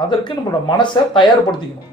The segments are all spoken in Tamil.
அதற்கு நம்மளோட மனசை தயார்படுத்திக்கணும்.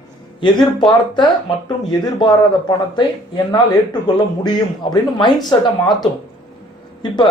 எதிர்பார்த்த மற்றும் எதிர்பாராத பணத்தை என்னால் ஏற்றுக்கொள்ள முடியும் அப்படின்னு மைண்ட் செட்டை மாற்றணும். இப்போ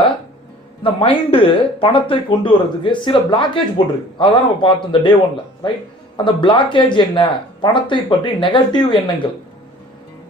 இந்த மைண்டு பணத்தை கொண்டு வர்றதுக்கு சில பிளாக்கேஜ் போட்டிருக்கு. அதான் நம்ம பார்த்தோம் இந்த டே ஒன்ல, ரைட்? அந்த பிளாக்கேஜ் என்ன? பணத்தை பற்றி நெகட்டிவ் எண்ணங்கள்.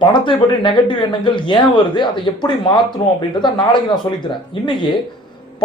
பணத்தை பற்றி நெகட்டிவ் எண்ணங்கள் ஏன் வருது, அதை எப்படி மாற்றணும் அப்படின்றத நாளைக்கு நான் சொல்லித்தரேன். இன்னைக்கு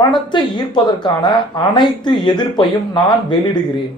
பணத்தை ஈர்ப்பதற்கான அனைத்து எதிர்ப்பையும் நான் வெளியிடுகிறேன்.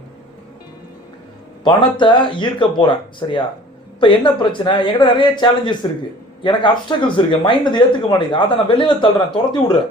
பணத்தை ஈர்க்க போறேன், சரியா? இப்ப என்ன பிரச்சனை? என்கிட்ட நிறைய சேலஞ்சஸ் இருக்கு, எனக்கு அப்டக்கிள்ஸ் இருக்கு, மைண்ட் அதை ஏத்துக்க மாட்டேங்குது. அதை நான் வெளியில தள்ளுறேன், துரத்தி விடுறேன்.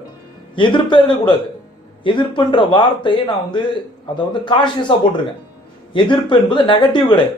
எதிர்ப்பே இருக்கக்கூடாது. எதிர்ப்புன்ற வார்த்தையை நான் அதை காஷியஸா போட்டிருக்கேன். எதிர்ப்பு என்பது நெகட்டிவ் கிடையாது.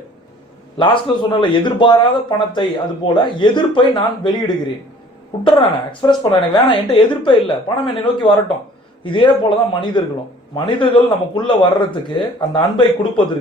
லாஸ்ட்ல சொன்ன எதிர்பாராத பணத்தை, அது போல எதிர்ப்பை நான் வெளியிடுகிறேன். விட்டுறேன், எக்ஸ்பிரஸ் பண்றேன். எனக்கு வேணாம், என்கிட்ட எதிர்ப்பே இல்லை, பணம் என்னை நோக்கி வரட்டும். இதே போலதான் மனிதர்களும். மனிதர்கள் நமக்குள்ள வர்றதுக்கு, அந்த அன்பை கொடுப்பதற்கு